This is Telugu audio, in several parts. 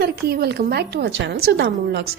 అందరికీ welcome back to our channel Sudhamu vlogs.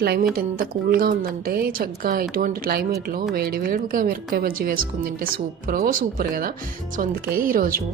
Climate ఎంత కూల్గా ఉందంటే చక్కగా ఇటువంటి క్లైమేట్లో వేడివేడిగా మిరపకాయ బజ్జీ వేసుకుని తింటే సూపర్ కదా. సో అందుకే ఈరోజు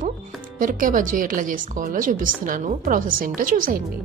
మిరపకాయ బజ్జీ ఎట్లా చేసుకోవాలో చూపిస్తున్నాను. ప్రాసెస్ ఏంటో చూసేయండి.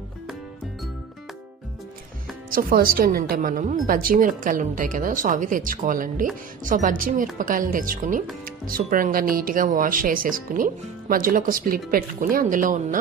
సో ఫస్ట్ ఏంటంటే మనం బజ్జీ మిరపకాయలు ఉంటాయి కదా, సో అవి తెచ్చుకోవాలండి. సో బజ్జీ మిరపకాయలను తెచ్చుకుని శుభ్రంగా నీట్గా వాష్ చేసేసుకుని మధ్యలో ఒక స్ప్లిట్ పెట్టుకుని అందులో ఉన్న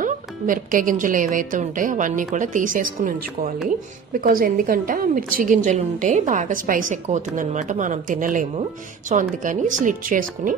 మిరపకాయ గింజలు ఏవైతే ఉంటాయో అవన్నీ కూడా తీసేసుకుని ఉంచుకోవాలి. బికాజ్ ఎందుకంటే మిర్చి గింజలు ఉంటే బాగా స్పైస్ ఎక్కువ అవుతుంది అనమాట, మనం తినలేము. సో అందుకని స్లిట్ చేసుకుని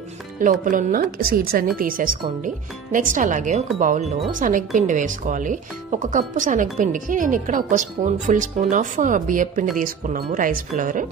లోపల ఉన్న సీడ్స్ అన్ని తీసేసుకోండి. నెక్స్ట్ అలాగే ఒక బౌల్లో శనగపిండి వేసుకోవాలి. ఒక కప్పు శనగపిండికి నేను ఇక్కడ ఒక ఫుల్ స్పూన్ ఆఫ్ బియ్యం పిండి తీసుకున్నాము, రైస్ ఫ్లోర్.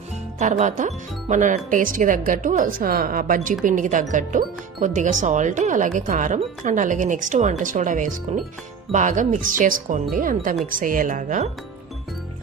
తర్వాత మన టేస్ట్కి తగ్గట్టు బజ్జీ పిండికి తగ్గట్టు కొద్దిగా సాల్ట్, అలాగే కారం అండ్ అలాగే నెక్స్ట్ వంట సోడా వేసుకుని బాగా మిక్స్ చేసుకోండి, అంతా మిక్స్ అయ్యేలాగా.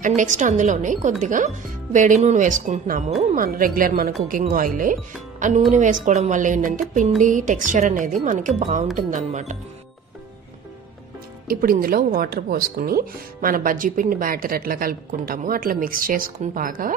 అండ్ నెక్స్ట్ అందులోనే కొద్దిగా వేడి నూనె వేసుకుంటున్నాము, మన కుకింగ్ ఆయిలే. ఆ నూనె వేసుకోవడం వల్ల ఏంటంటే పిండి టెక్స్చర్ అనేది మనకి బాగుంటుంది అనమాట. ఇప్పుడు ఇందులో వాటర్ పోసుకుని మన బజ్జీ పిండి బ్యాటర్ ఎట్లా కలుపుకుంటామో అట్లా మిక్స్ చేసుకుని బాగా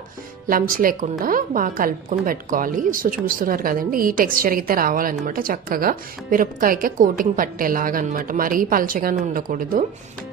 లంప్స్ లేకుండా బాగా కలుపుకుని పెట్టుకోవాలి. సో చూస్తున్నారు కదండి, ఈ టెక్స్చర్ అయితే రావాలన్నమాట. చక్కగా మిరపకాయకి కోటింగ్ పట్టేలాగా అనమాట, మరీ పలచగానే ఉండకూడదు.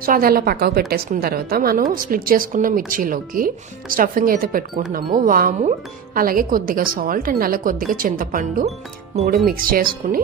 సో అది అలా పక్కకు పెట్టేసుకున్న తర్వాత మనం స్ప్లిట్ చేసుకున్న మిర్చిలోకి స్టఫింగ్ అయితే పెట్టుకుంటున్నాము. వాము, అలాగే కొద్దిగా సాల్ట్ అండ్ అలాగే కొద్దిగా చింతపండు 3 మిక్స్ చేసుకుని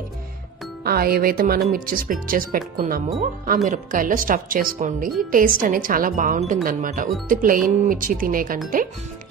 ఏవైతే మనం మిర్చి స్ప్లిట్ చేసి పెట్టుకున్నామో ఆ మిరపకాయల్లో స్టఫ్ చేసుకోండి. టేస్ట్ అనేది చాలా బాగుంటుంది అనమాట. ఉత్తి ప్లెయిన్ మిర్చి తినే కంటే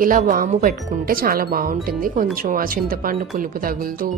ఇలా వాము పెట్టుకుంటే చాలా బాగుంటుంది. కొంచెం ఆ చింతపండు పులుపు తగులుతూ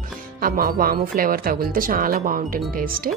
ఆ వాము ఫ్లేవర్ తగులుతూ చాలా బాగుంటుంది టేస్ట్.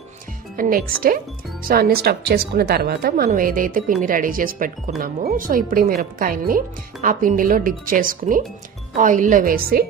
అండ్ నెక్స్ట్ సో అన్ని స్టఫ్ చేసుకున్న తర్వాత మనం ఏదైతే పిండి రెడీ చేసి పెట్టుకున్నామో సో ఇప్పుడు ఈ మిరపకాయల్ని ఆ పిండిలో డిప్ చేసుకుని ఆయిల్లో వేసి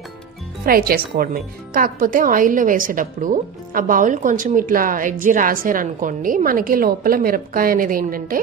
ఫ్రై చేసుకోవడమే. కాకపోతే ఆయిల్లో వేసేటప్పుడు ఆ బౌల్ కొంచెం ఇట్లా ఎడ్జి రాసారనుకోండి, మనకి లోపల మిరపకాయ అనేది ఏంటంటే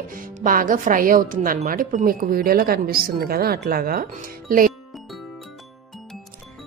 బాగా ఫ్రై అవుతుంది అనమాట. ఇప్పుడు మీకు వీడియోలో కనిపిస్తుంది కదా అట్లాగా.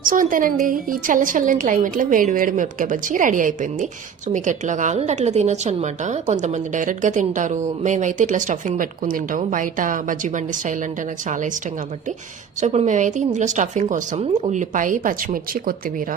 సో అంతేనండి, ఈ చల్లని క్లైమేట్లో వేడి మిరపకాయ బజ్జీ రెడీ అయిపోయింది. సో మీకు ఎట్లా కావాలంటే అట్లా తినొచ్చు అనమాట. కొంతమంది డైరెక్ట్గా తింటారు, మేమైతే ఇట్లా స్టఫింగ్ పెట్టుకుని తింటాము. బయట బజ్జీ బండి స్టైల్ అంటే నాకు చాలా ఇష్టం కాబట్టి. సో ఇప్పుడు మేమైతే ఇందులో స్టఫింగ్ కోసం ఉల్లిపాయ, పచ్చిమిర్చి, కొత్తిమీర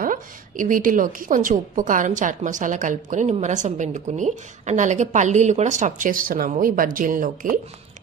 వీటిలోకి కొంచెం ఉప్పు, కారం, చాట్ మసాలా కలుపుకొని నిమ్మరసం పిండుకుని అండ్ అలాగే పల్లీలు కూడా స్టఫ్ చేస్తున్నాము ఈ బజ్జీల్లోకి.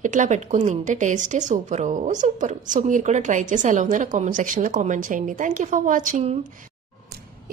ఇట్లా పెట్టుకుని తింటే టేస్టే సూపర్. సో మీరు కూడా ట్రై చేసి ఎలా ఉన్నారో కామెంట్ సెక్షన్లో కామెంట్ చేయండి. Thank you for watching.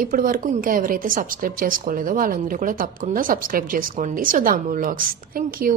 ఇప్పటి వరకు ఇంకా ఎవరైతే సబ్స్క్రైబ్ చేసుకోలేదో వాళ్ళందరూ కూడా తప్పకుండా సబ్స్క్రైబ్ చేసుకోండి సుధాము వ్లాగ్స్. Thank you.